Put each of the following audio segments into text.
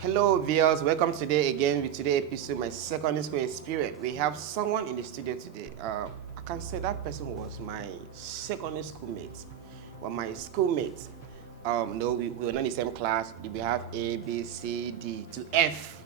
Hello viewers, welcome today again with today's episode, my secondary school experience. We have someone in the studio today. I can say that person was my secondary school mate, or my schoolmate. No, we were not in the same class. We have A, B, C, D to F.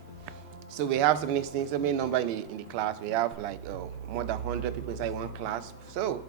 So we have so many things, so many number in the class. We have like more than 100 people inside one class. So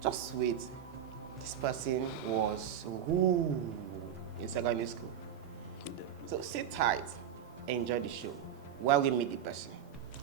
just wait. This person was who in secondary school. So sit tight, enjoy the show while we meet the person.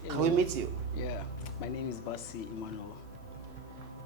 Can we meet you? Yeah, my name is Basi Emmanuel.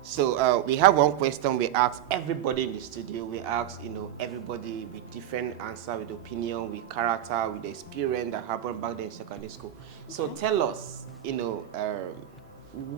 So we have one question we ask everybody in the studio. We ask, everybody with different answer, with opinion, with character, with the experience that happened back then in secondary school. So tell us,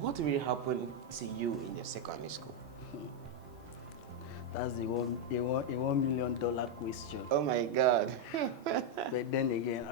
what really happened to you in your secondary school? That's the $1 million question. Oh my God. But then again,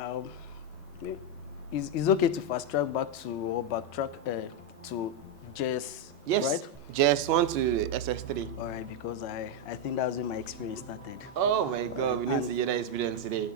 it's okay to fast track back to or backtrack to Jess, Yes, right? just 1 to SS3. All right, because I think that's when my experience started. Oh my God, we need to hear that experience today.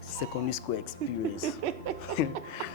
Secondary school experience.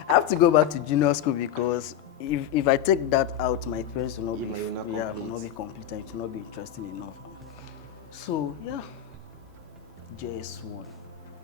I have to go back to junior school because if I take that out, my experience will not will not be complete and it will not be interesting enough. So yeah, JS1,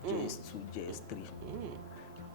JS2, JS3.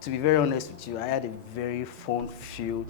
To be very honest with you, I had a very fun-filled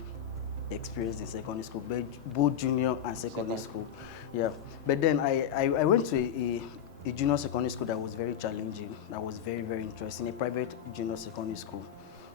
experience in secondary school, both junior and secondary school. Yeah, but then I went to a junior secondary school that was very challenging, that was very, very interesting, a private junior secondary school.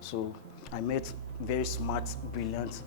So I met very smart, brilliant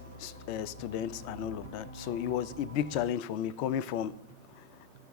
students and all of that. So it was a big challenge for me coming from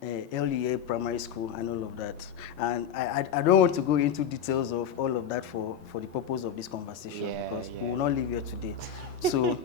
LEA primary school and all of that. And I don't want to go into details of all of that for the purpose of this conversation because we will not live here today. So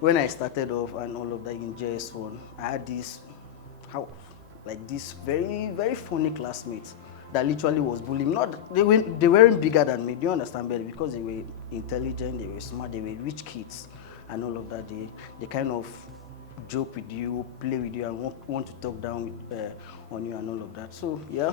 when I started off and all of that in JS1, I had this very, very funny classmates that literally was bullying. They weren't bigger than me, do you understand better? Because they were intelligent, they were smart, they were rich kids and all of that. They kind of joke with you, play with you, and want to talk down on you and all of that. So yeah,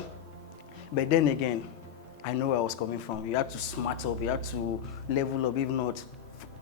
but then again, I know where I was coming from. You had to smart up, you had to level up, if not,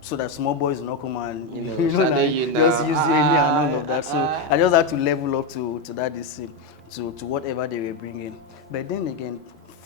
so that small boys will not come and just use you and all of that. So I just had to level up to that discipline, to whatever they were bringing. But then again,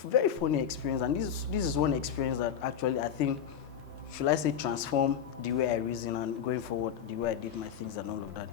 very funny experience, and this is one experience that actually I think, should I say, transform the way I reason and going forward the way I did my things and all of that.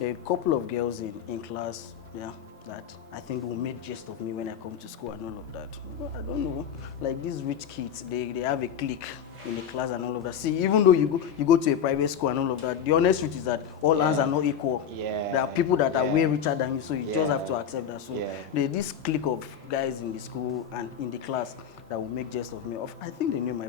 A couple of girls in class, yeah, that I think will make jest of me when I come to school and all of that. Well, I don't know, like these rich kids, they have a clique in the class and all of that. See, even though you go to a private school and all of that, the honest truth is that all hands are not equal. Yeah. There are people that are way richer than you, so you just have to accept that. So this clique of guys in the school and in the class that will make jest of me. I think they knew my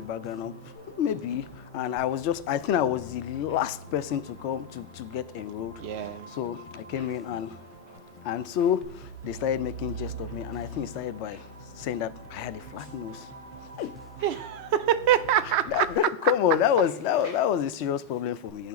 background. Maybe, and I think I was the last person to come to get enrolled. Yeah. So I came in and so they started making jest of me, and I think it started by saying that I had a flat nose. Come on, that was a serious problem for me,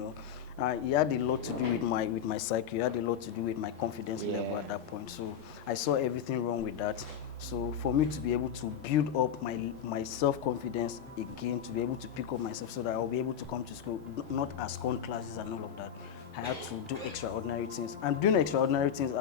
It had a lot to do with my psyche. It had a lot to do with my confidence level at that point. So I saw everything wrong with that. So for me to be able to build up my self-confidence again, to be able to pick up myself so that I'll be able to come to school, not as con classes and all of that, I had to do extraordinary things. And doing extraordinary things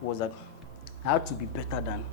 was that I had to be better than,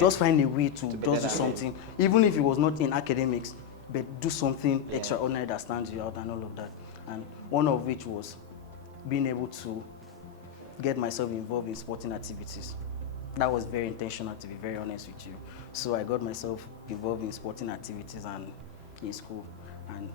just find a way to just do something, even if it was not in academics, but do something extraordinary that stands you out and all of that. And one of which was being able to get myself involved in sporting activities. That was very intentional, to be very honest with you. So I got myself involved in sporting activities and in school. And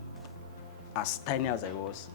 as tiny as I was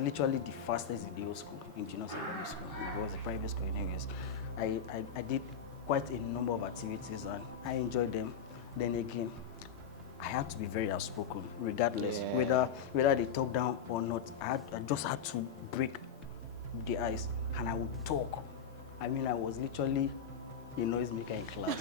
literally the fastest in the whole school, in junior secondary school. It was a private school anyways. I did quite a number of activities and I enjoyed them. Then again, I had to be very outspoken, regardless whether they talk down or not. I just had to break the ice, and I would talk. I mean, I was literally a noisemaker in class.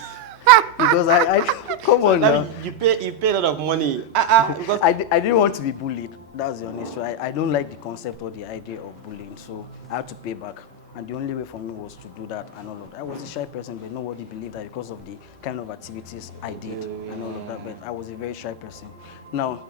Because I come on now. You pay a lot of money. Because I didn't want to be bullied. That's the honest truth. I don't like the concept or the idea of bullying, so I had to pay back. And the only way for me was to do that and all of that. I was a shy person, but nobody believed that because of the kind of activities I did and all of that. But I was a very shy person. Now,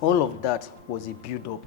all of that was a build-up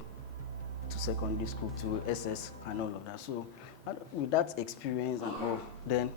to secondary school, to SS and all of that. So with that experience and all, then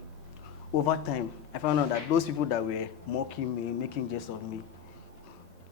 over time, I found out that those people that were mocking me, making jest of me,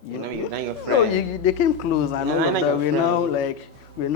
Now your friend. no, they came close and all of that.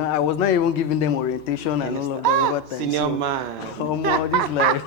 I was not even giving them orientation and all of that over time. Senior man. This life,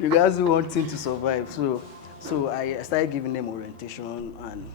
you guys who wanting to survive. So I started giving them orientation and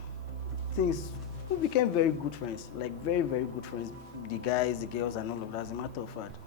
things. We became very good friends, like very, very good friends. The guys, the girls, and all of that. As a matter of fact,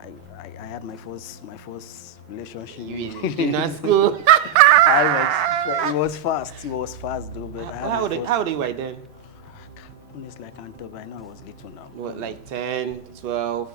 I had my first relationship. In our school. It was fast though. But How old are you right then? Honestly, I can't tell, but I know I was little now. What, like 10, 12?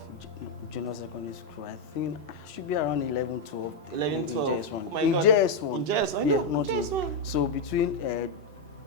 Junior secondary school, I think I should be around 11, 12. 11, 12. In JS1. Oh my in God. JS1. In JS1? Yeah, No, not JS1. So between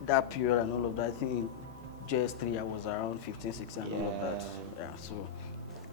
that period and all of that, I think in JS3 I was around 15, 16 and all of that. Yeah, so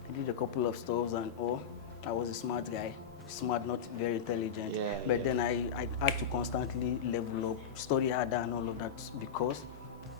I did a couple of stuffs and all. I was a smart guy. Smart, not very intelligent. Yeah, but then I had to constantly level up, study harder and all of that because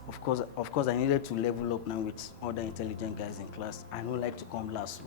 of course, I needed to level up now with other intelligent guys in class. I don't like to come last. So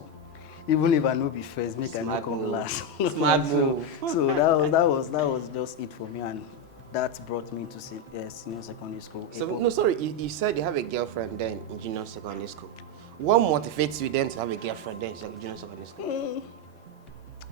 even if I know be first, I not come last. Smart move. So that was just it for me, and that brought me to senior secondary school. So no, sorry, you said you have a girlfriend then in junior secondary school. What motivates you then to have a girlfriend then in junior secondary school?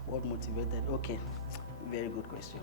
What motivated? Okay, very good question.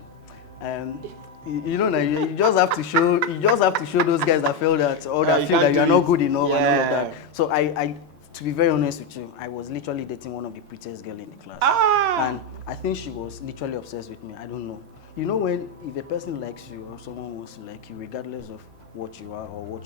You know, you just have to show those guys that feel that or that feel that you are not good enough and all of that. So I to be very honest with you, I was literally dating one of the prettiest girls in the class. And I think she was literally obsessed with me. I don't know. You know, when if a person likes you or someone wants to like you, regardless of what you are or what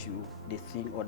they think or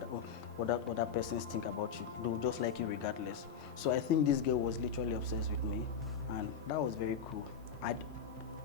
other persons think about you, they'll just like you regardless. So I think this girl was literally obsessed with me, and that was very cool.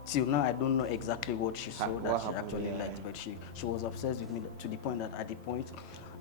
Till now, I don't know exactly what she saw that she actually liked, but she was obsessed with me to the point that at the point,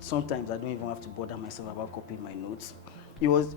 sometimes I don't even have to bother myself about copying my notes. It was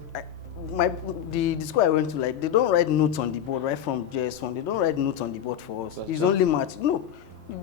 the school I went to, like, they don't write notes on the board right from JS1. They don't write notes on the board for us. It's only math. No,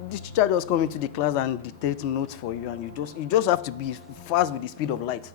the teacher just come into the class and dictate notes for you, and you just have to be fast with the speed of light.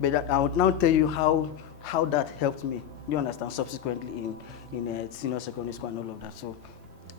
But I would now tell you how that helped me. You understand? Subsequently in senior secondary school and all of that. So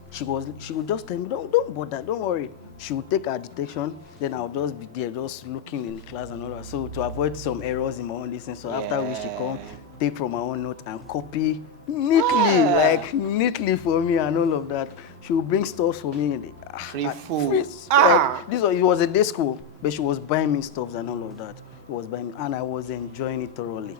she would just tell me, don't bother, don't worry. She would take her dictation, then I'll just be there, just looking in the class and all that. So to avoid some errors in my own listening. So after which she come, take from my own note and copy neatly, like neatly for me and all of that. She would bring stuff for me in the Free food. It was a day school, but she was buying me stuff and all of that. It was buying me, and I was enjoying it thoroughly.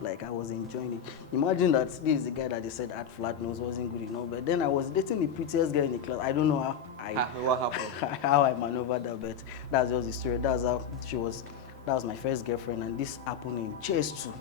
Like, I was enjoying it. Imagine that this is the guy that they said had flat nose, wasn't good enough. But then I was dating the prettiest girl in the class. I don't know what happened? how I maneuvered that, but that's just the story. That's how she was. That was my first girlfriend, and this happened in JS2.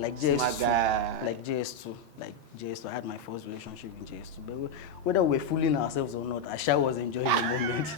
Like JS2, like JS2. I had my first relationship in JS2. But whether we're fooling ourselves or not, Asha was enjoying the moment.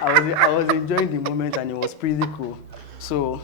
I was enjoying the moment, and it was pretty cool. So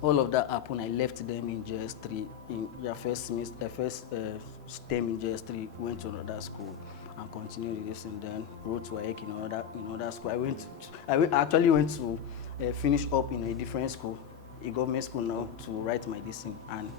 all of that happened. I left them in JS3 in their first semester, their first STEM in JS3. Went to another school and continued this, and then wrote to work in another school. I actually went to finish up in a different school, a government school now, to write my dissing. And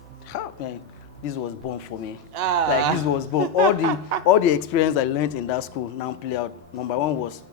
man, this was born for me. Like, this was born. All the experience I learned in that school now play out. Number one was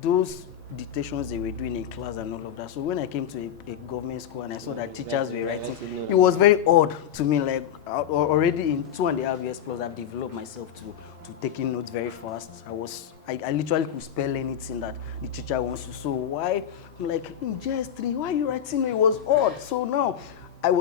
those dictations they were doing in class and all of that. So when I came to a government school and I saw that teachers were writing, it was very odd to me. Like, already in 2.5 years plus, I've developed myself to taking notes very fast. I literally could spell anything that the teacher wants to. So why, I'm like, in JS3, why are you writing? It was odd. So now,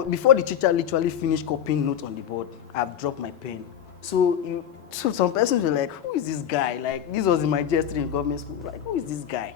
before the teacher literally finished copying notes on the board, I've dropped my pen. So some persons were like, who is this guy? Like, this was in my JS3 in government school. Like, who is this guy?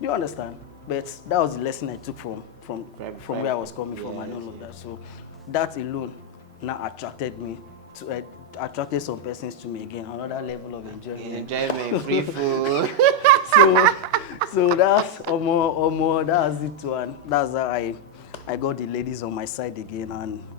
Do you understand? But that was the lesson I took from where I was coming from and all of that. So that alone now attracted some persons to me again, another level of enjoyment. Enjoyment, free food. so that's that's it too, and that's how I got the ladies on my side again,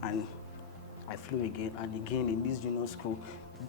and I flew again and again in this junior school.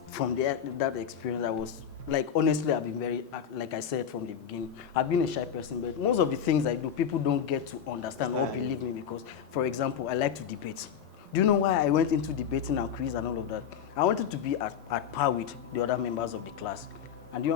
From that experience, I was like, honestly, I've been very, like I said from the beginning, I've been a shy person, but most of the things I do, people don't get to understand or believe me because, for example, I like to debate. Do you know why I went into debating and quiz and all of that? I wanted to be at par with the other members of the class. And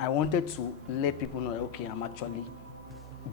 I wanted to let people know that, okay, I'm actually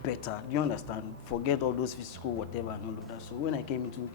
better. Do you understand? Forget all those physical whatever and all of that. So when I came into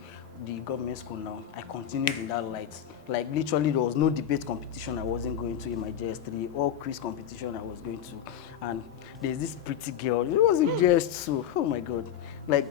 the government school now, I continued in that light. Like literally there was no debate competition I wasn't going to in my JS3 or quiz competition I was going to. And there's this pretty girl, it was in JS2, oh my God. Like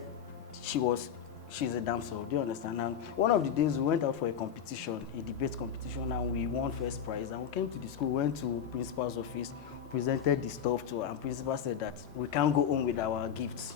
she's a damsel, do you understand? And one of the days we went out for a competition, a debate competition, and we won first prize. And we came to the school, went to principal's office, presented the stuff to her, and principal said that we can't go home with our gifts.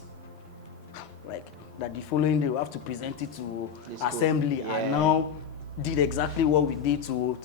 Like that the following day we have to present it to assembly, and now did exactly what we did to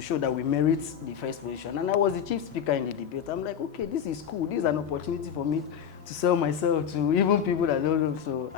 show that we merit the first position. And I was the chief speaker in the debate. I'm like, okay, this is cool. This is an opportunity for me to sell myself to even people that don't know. So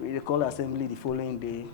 we called assembly the following day.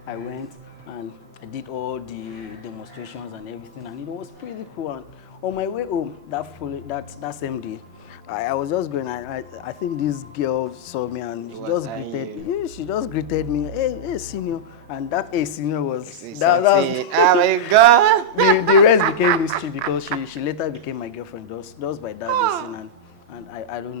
I went and I did all the demonstrations and everything, and it was pretty cool. And on my way home that same day, I was just going. I think this girl saw me and she just greeted me. She just greeted me. Hey, senior. And that senior was that was, oh my God. the rest became history because she later became my girlfriend just by that reason, and I don't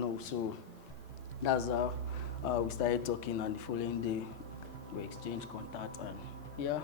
know. So that's how we started talking, and the following day we exchanged contact, and yeah,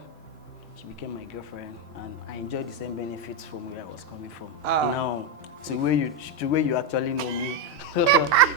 she became my girlfriend, and I enjoyed the same benefits from where I was coming from. Now to where you actually know me.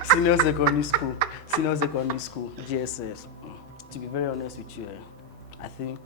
Senior secondary school, GSS. To be very honest with you, I think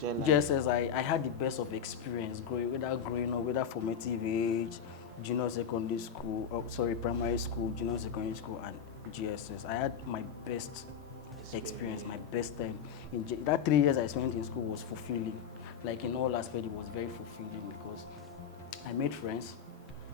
GSS I had the best of experience growing up, whether formative age, junior secondary school, primary school, junior secondary school, and GSS. I had my best experience, my best time. That 3 years I spent in school was fulfilling. Like in all aspects, it was very fulfilling because I made friends,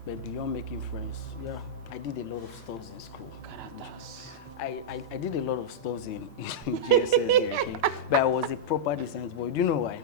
but beyond making friends, yeah, I did a lot of stuff in school. Characters. I did a lot of stuff in GSS, but I was a proper decent boy. Do you know why?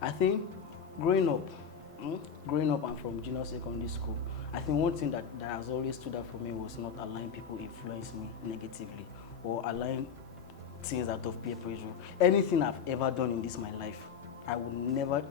I think growing up and from junior secondary school, I think one thing that has always stood out for me was not allowing people influence me negatively or allowing things out of peer pressure. Anything I've ever done in my life, I would never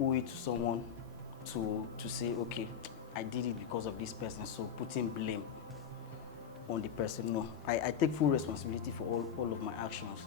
owe it to someone to say, okay, I did it because of this person, so putting blame on the person. No, I take full responsibility for all of my actions.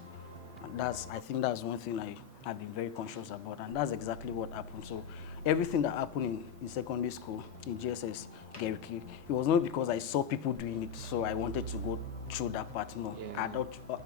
And I think that's one thing I've been very conscious about, and that's exactly what happened. So everything that happened in secondary school, in GSS, Gariki, it was not because I saw people doing it, so I wanted to go through that part. No, I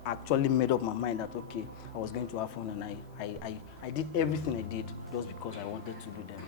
actually made up my mind that, okay, I was going to have fun, and I did everything I did just because I wanted to do them.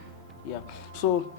Yeah, so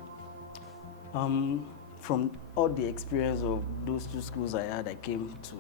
from all the experience of those two schools I had, I came to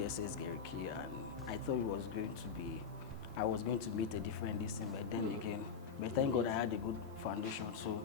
GSS Gariki, and I thought I was going to meet a different distance, but then again, but thank God I had a good foundation. So,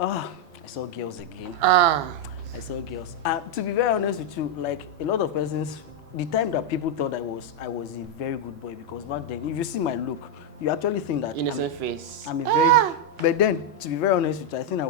I saw girls again. I saw girls. To be very honest with you, like a lot of persons, the time that people thought I was a very good boy, because back then, if you see my look, you actually think that innocent face. I'm a very. But then, to be very honest with you, I think I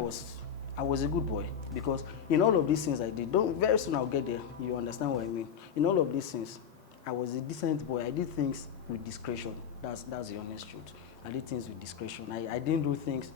was a good boy, because in all of these things I did, very soon I'll get there. You understand what I mean? In all of these things, I was a decent boy. I did things with discretion. That's the honest truth. I did things with discretion. I didn't do things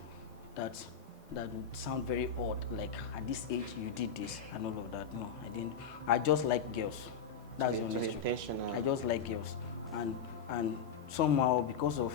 that would sound very odd, like at this age you did this and all of that. No, I didn't. I just like girls. That's the honest truth. I just like girls, and somehow because of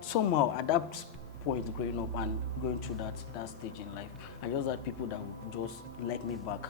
somehow at that point growing up and going through that stage in life, I just had people that would just like me back.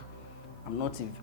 I'm not even.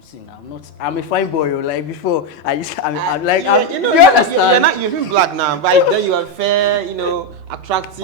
See now, I'm a fine boy. Like before, I'm like, you understand? You're not black now, but then you are fair, attractive.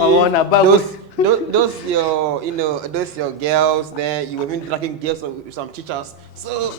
Those your girls. Then you were even dragging girls with some teachers. So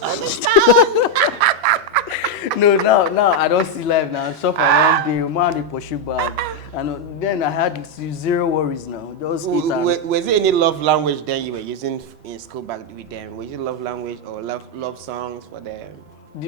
no, now I don't see life now. Shop around the man they pursue back. And then I had zero worries now. Just was there any love language then you were using in school back with them? Was it love language or love songs for them?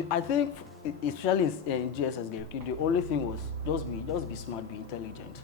I think, especially in GSS Gariki, the only thing was just be smart, be intelligent.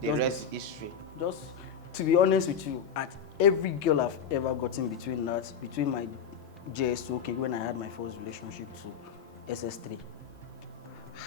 The rest is history. Just to be honest with you, at every girl I've ever gotten between my JS2, okay, when I had my first relationship, to SS3,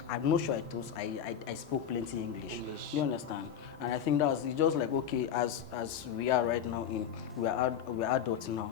I'm not sure I spoke plenty English. You understand? And I think it's just like, okay, as we are right now, we're adults now.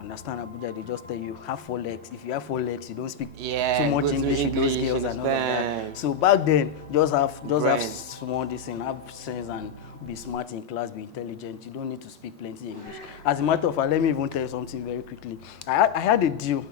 Understand, Abuja, they just tell you have 4 legs. If you have 4 legs, you don't speak too much English with those girls and all of that. So back then, just have small this and have sense and be smart in class, be intelligent. You don't need to speak plenty English. As a matter of fact, let me even tell you something very quickly. I had a deal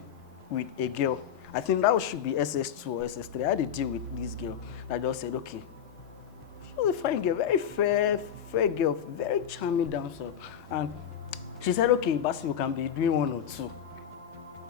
with a girl. I think that should be SS2 or SS3. I had a deal with this girl. I just said, okay. She was a fine girl, very fair girl, very charming dancer. And she said, okay, Basi, we can be doing 1 or 2.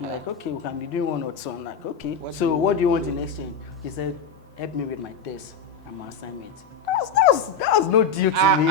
I'm like, okay, we can be doing 1 or 2. I'm like, okay. What do you want in exchange? She said, help me with my test and my assignment. That was no deal to me.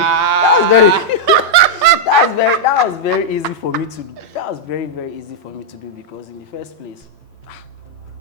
That was very easy for me to do. That was very, very easy for me to do, because in the first place,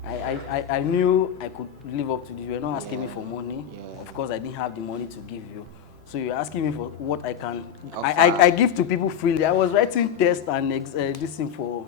I knew I could live up to this. You were not asking me for money. Yeah. Of course, I didn't have the money to give you. So you're asking me for what I can. I give to people freely. I was writing tests and this thing for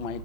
my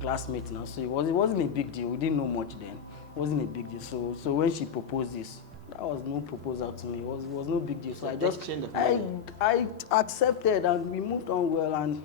classmates now. So it wasn't a big deal. We didn't know much then. It wasn't a big deal. So when she proposed this, that was no proposal to me. It was no big deal. So I just I accepted, and we moved on well. And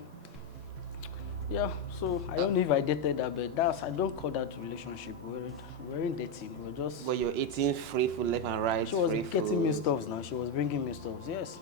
yeah, so I don't know if I dated her, but I don't call that relationship. We weren't dating. We were just. But you're eating free food left and right. She was getting me stuff now. She was bringing me stuff. Yes.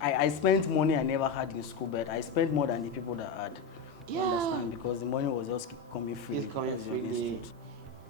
I spent money I never had in school, but I spent more than the people that had. Yeah. You understand? Because the money was just coming free. It's coming freely.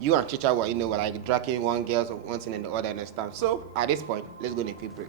You and Chicha were like dragging one girl or one thing and the other, understand? So at this point, let's go on a quick break.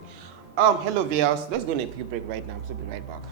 Hello viewers, let's go on a quick break right now. So be right back.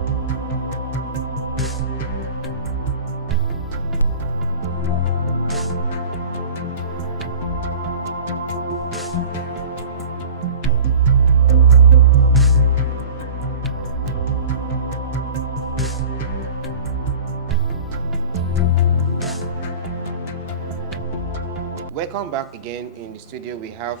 Welcome back again in the studio. We have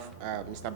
Mr.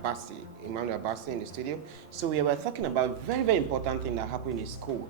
Emmanuel Bassi in the studio. So we were talking about very, very important thing that happened in school.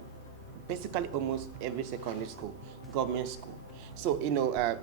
Basically almost every secondary school, government school. So,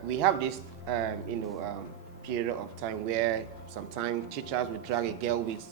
we have this, period of time where sometimes teachers will drag a girl with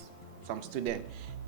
some student.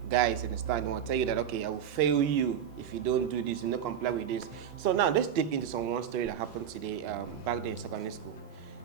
Guys, understand, they will tell you that, okay, I will fail you if you don't do this, you don't comply with this. So now let's dip into one story that happened today, back then in secondary school.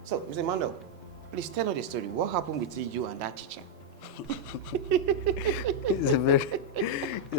So, Mr. Emmanuel, please tell us the story. What happened between you and that teacher? It's a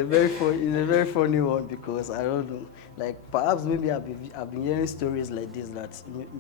very funny one, because I don't know. Like, perhaps maybe I've been hearing stories like this, that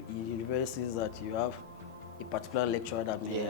in universities that you have a particular lecturer that may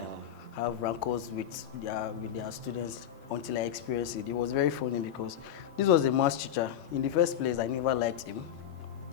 have rancors with their students, until I experienced it. It was very funny, because this was a maths teacher. In the first place, I never liked him.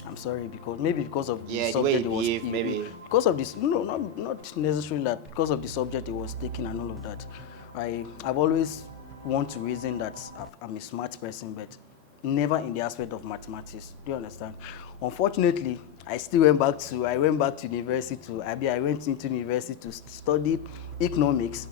I'm sorry, because of the subject it was maybe because of this. No, not necessarily that. Because of the subject it was taking and all of that. I've always want to reason that I'm a smart person, but never in the aspect of mathematics. Do you understand? Unfortunately, I went back to university I went into university to study economics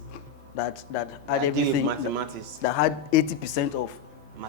that had everything, mathematics. that had 80% of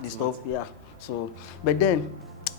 the stuff. Yeah. So, but then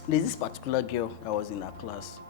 there's this particular girl that was in her class.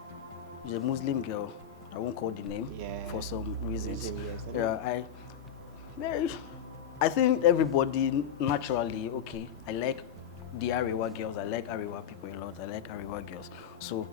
She's a Muslim girl. I won't call the name for some reasons. I think everybody naturally, okay, I like the Arewa girls. I like Arewa people a lot. I like Arewa girls. So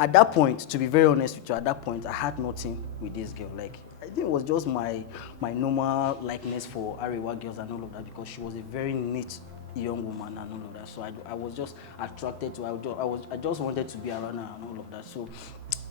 at that point, to be very honest with you, at that point, I had nothing with this girl. Like, I think it was just my normal likeness for Arewa girls and all of that, because she was a very neat young woman and all of that. So I was just attracted to her. I just wanted to be around her and all of that. So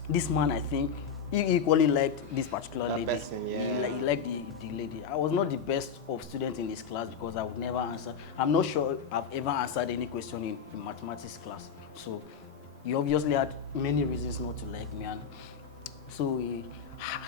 this man, I think, he equally liked this particular lady. Person, yeah. He liked the lady. I was not the best of students in this class, because I would never answer. I'm not sure I've ever answered any question in mathematics class. So he obviously had many reasons not to like me. And so I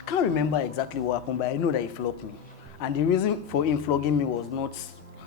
can't remember exactly what happened, but I know that he flopped me. And the reason for him flogging me was not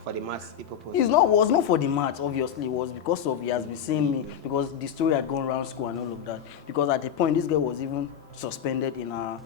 For the mass purpose. was not for the maths, obviously. It was because of he has been seeing me, because the story had gone around school and all of that. Because at a point, this girl was even suspended in a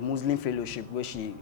Muslim fellowship where she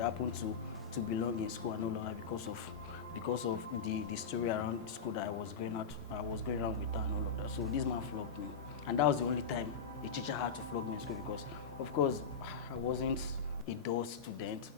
happened to belong in school and all of that because of the story around the school that I was going around with her and all of that. So this man flogged me, and that was the only time a teacher had to flog me in school, because of course I wasn't a dull student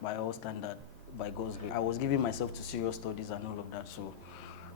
by all standard, by God's grace. I was giving myself to serious studies and all of that. So,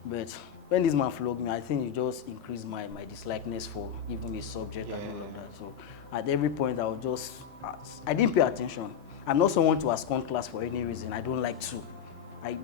but when this man flogged me, I think it just increased my dislikeness for even his subject and all of that. So at every point, I didn't pay attention. I'm not someone to abscond class for any reason. I don't like to.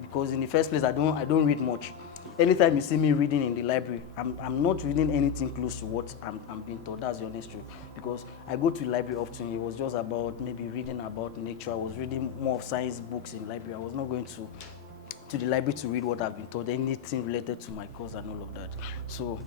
Because in the first place, I don't read much. Anytime you see me reading in the library, I'm not reading anything close to what I'm being taught. That's the honest truth. Because I go to the library often. It was just about maybe reading about nature. I was reading more of science books in the library. I was not going to the library to read what I've been taught, anything related to my course and all of that. So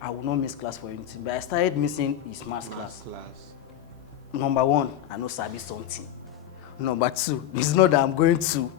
I will not miss class for anything. But I started missing his maths class. Number one, I know sabi something. Number two, it's not that I'm going to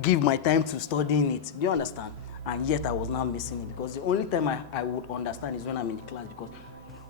give my time to studying it. Do you understand? And yet I was now missing it, because the only time I would understand is when I'm in the class. Because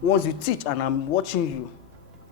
once you teach and I'm watching you,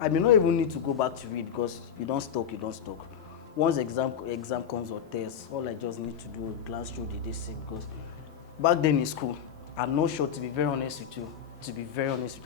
I may not even need to go back to read, because you don't talk. Once exam comes or test, all I just need to do is glance through the DC. Because back then in school, I'm not sure, to be very honest with you,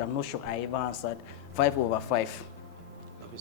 I'm not sure I ever answered 5 over 5.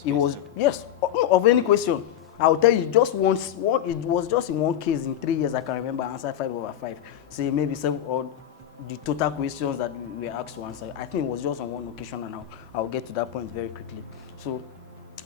It was, yes, of any question. I'll tell you, just once, it was just in one case in 3 years I can remember I answered 5 over 5. Say maybe 7 or the total questions that we were asked to answer. I think it was just on one occasion, and I'll get to that point very quickly. So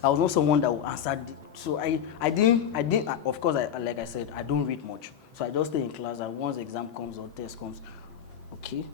I was not someone that would answer. So I didn't, of course, like I said, I don't read much. So I just stay in class, and once exam comes or test comes, okay,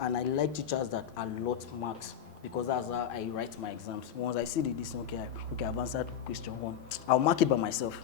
and I like teachers that allot marks, because that's how I write my exams. Once I see this, okay, I've answered question 1, I'll mark it by myself.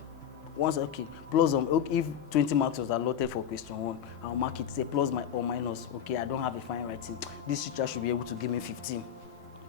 Once, okay, plus if 20 marks was allotted for question 1, I'll mark it, say plus or minus. Okay, I don't have a fine writing. This teacher should be able to give me 15.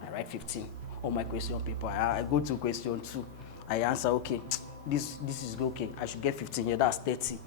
I write 15 on my question paper. I go to question 2. I answer, okay, this is okay. I should get 15 here. That's 30.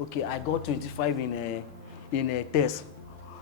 Okay, I got 25 in a test.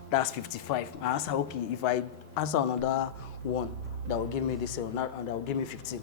That's 55. I answer, okay, if I answer another one, that will give me this, and that will give me 15.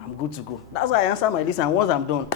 I'm good to go. That's why I answer my list, and once I'm done,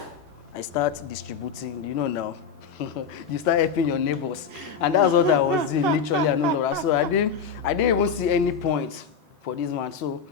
I start distributing. You know now, you start helping your neighbors, and that's what I was doing literally and all that. So I didn't even see any point for this man. So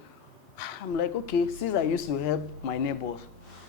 I'm like, okay, since I used to help my neighbors,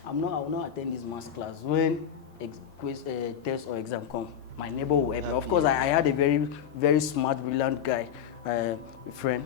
I will not attend this man's class. When test or exam come, my neighbor will help me. Of course, I had a very, very smart, brilliant guy, friend,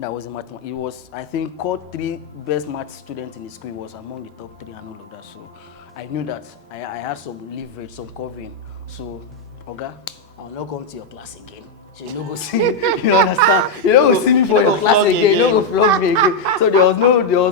that was in mathematics. He was, I think, called 3 best math students in the school. He was among the top 3 and all of that. So I knew that I had some leverage, some covering. So, Oga, I'll not come to your class again. So you don't go see me. You understand? You don't go see me for your class again. You don't go flog me again. So there was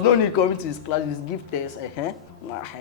no need coming to his class. Just give tests. I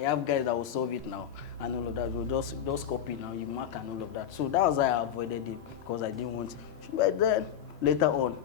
have guys that will solve it now and all of that. We'll just copy now. You mark and all of that. So that was why I avoided him, because I didn't want. But then later on,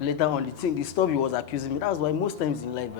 the stuff he was accusing me. That's why most times in life,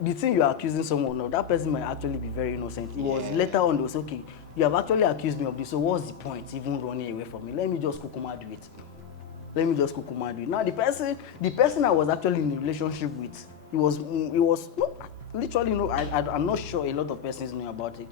the thing you are accusing someone of, that person might actually be very innocent. It was later on they was, okay, you have actually accused me of this, so what's the point even running away from me? Let me just kukuma do it. Now the person I was actually in a relationship with, he was no, literally no. I'm not sure a lot of persons know about it,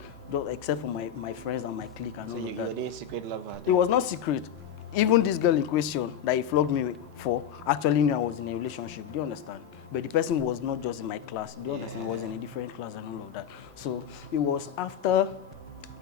except for my friends and my clique and all of that. So you're doing secret lover? It was not secret. Even this girl in question that he flogged me for actually knew I was in a relationship. Do you understand? But the person was not just in my class. Do you understand? He was in a different class and all of that. So it was after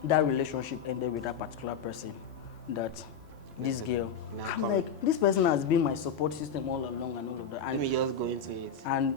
that relationship ended with that particular person that this girl, I'm like, this person has been my support system all along and all of that. And let me just go into it. And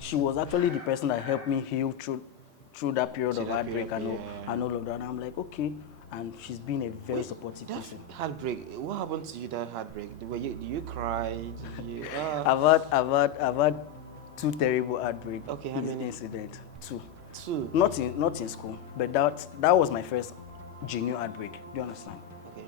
she was actually the person that helped me heal through that period of heartbreak and all of that. And I'm like, okay. And she's been a very supportive person. Heartbreak. What happened to you that heartbreak? Did you cry? I've had 2 terrible heartbreaks. Okay, how many incidents? 2. Not in school, but that was my first genuine heartbreak. Do you understand? Okay.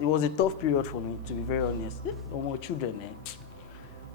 It was a tough period for me, to be very honest. My children,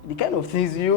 the kind of things he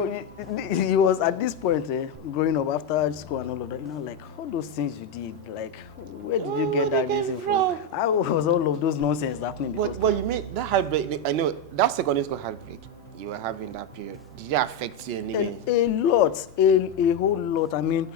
was at this point, growing up after school and all of that, like all those things you did, like where did you get that reason from? How was all of those nonsense happening? But you mean that heartbreak? I know that secondary school heartbreak you were having that period. Did it affect you anyway? A lot, a whole lot. I mean,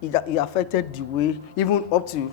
it affected the way, even up to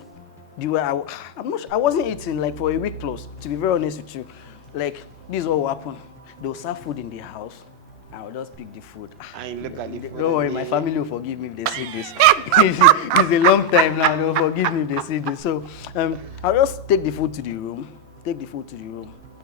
the way I'm not sure, I wasn't eating like for a week plus, to be very honest with you. Like, this is what will happen. They'll serve food in the house. I'll just pick the food. And look at the food. Don't worry, my family will forgive me if they see this. It's a long time now, they'll forgive me if they see this. So I'll just take the food to the room.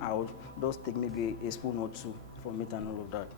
I'll just take maybe a spoon or two from it and all of that.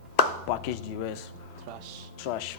Package the rest. Trash.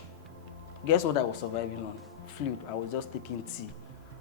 Guess what I was surviving on? Fluid. I was just taking tea.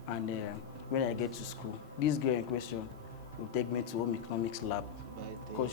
And when I get to school, this girl in question will take me to home economics lab. Because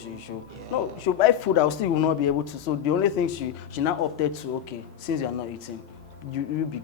she buy food, I still will not be able to. So the only thing she now opted to, okay, since you are not eating, you'll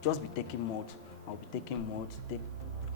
just be taking malt. I'll be taking malt,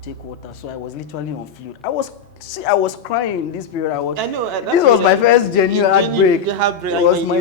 take water. So I was literally on fluid. I was crying this period. I know. This was my first genuine heartbreak. You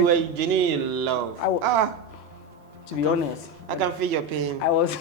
were genuinely in love. To be honest, I can feel your pain. I was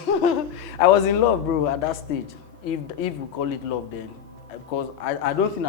in love, bro, at that stage. If we call it love, then, because I don't think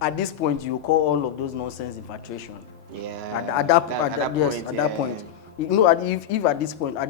at this point you call all of those nonsense infatuation. Yeah. At that point. If at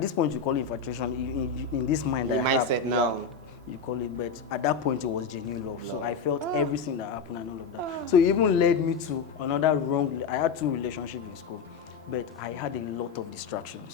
this point you call it infatuation, in this mind your mindset now. You call it, but at that point it was genuine love. So I felt everything that happened and all of that. So it even led me to another wrong. I had 2 relationships in school, but I had a lot of distractions.